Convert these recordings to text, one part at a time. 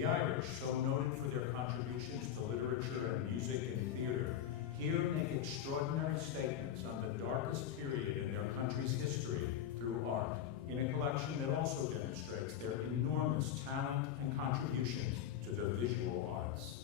The Irish, so noted for their contributions to literature and music and theater, here make extraordinary statements on the darkest period in their country's history through art, in a collection that also demonstrates their enormous talent and contribution to the visual arts.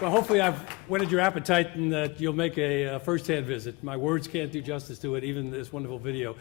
Well, hopefully I've whetted your appetite and that you'll make a first-hand visit. My words can't do justice to it, even this wonderful video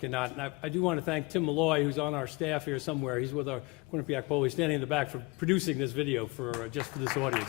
cannot. And I do want to thank Tim Malloy, who's on our staff here somewhere. He's with our Quinnipiac Bowl. He's standing in the back for producing this video for just for this audience.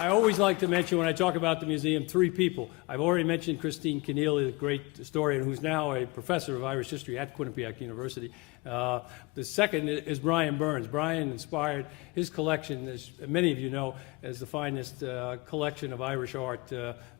I always like to mention when I talk about the museum, three people. I've already mentioned Christine Keneally, the great historian who's now a professor of Irish history at Quinnipiac University. The second is Brian Burns. Brian inspired his collection, as many of you know, as the finest collection of Irish art,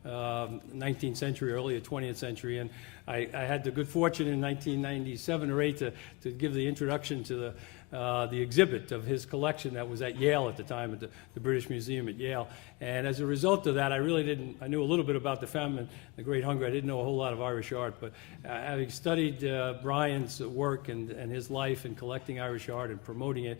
19th century, early 20th century. And I had the good fortune in 1997 or 8 to give the introduction to the exhibit of his collection that was at Yale at the time, at the British Museum at Yale. And as a result of that, I knew a little bit about the famine and the Great Hunger. I didn't know a whole lot of Irish art, but having studied Brian's work and his life in collecting Irish art and promoting it,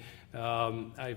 I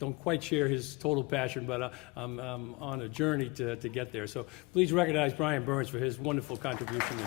don't quite share his total passion, but I'm on a journey to get there. So please recognize Brian Burns for his wonderful contribution.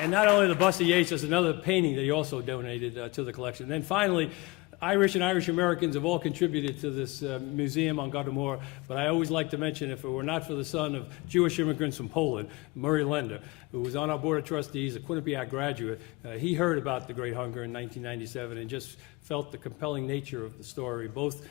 And not only the bust of Yeats, there's another painting that he also donated to the collection. And then finally, Irish and Irish Americans have all contributed to this museum on Gothamore, but I always like to mention, if it were not for the son of Jewish immigrants from Poland, Murray Lender, who was on our Board of Trustees, a Quinnipiac graduate, he heard about the Great Hunger in 1997 and just felt the compelling nature of the story, both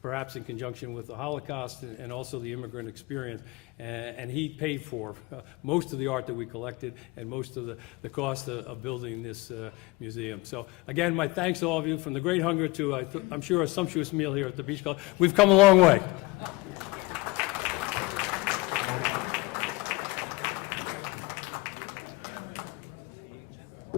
perhaps in conjunction with the Holocaust and also the immigrant experience. And he paid for most of the art that we collected and most of the cost of building this museum. So again, my thanks to all of you, from the Great Hunger to, I'm sure, a sumptuous meal here at the Beach Club. We've come a long way.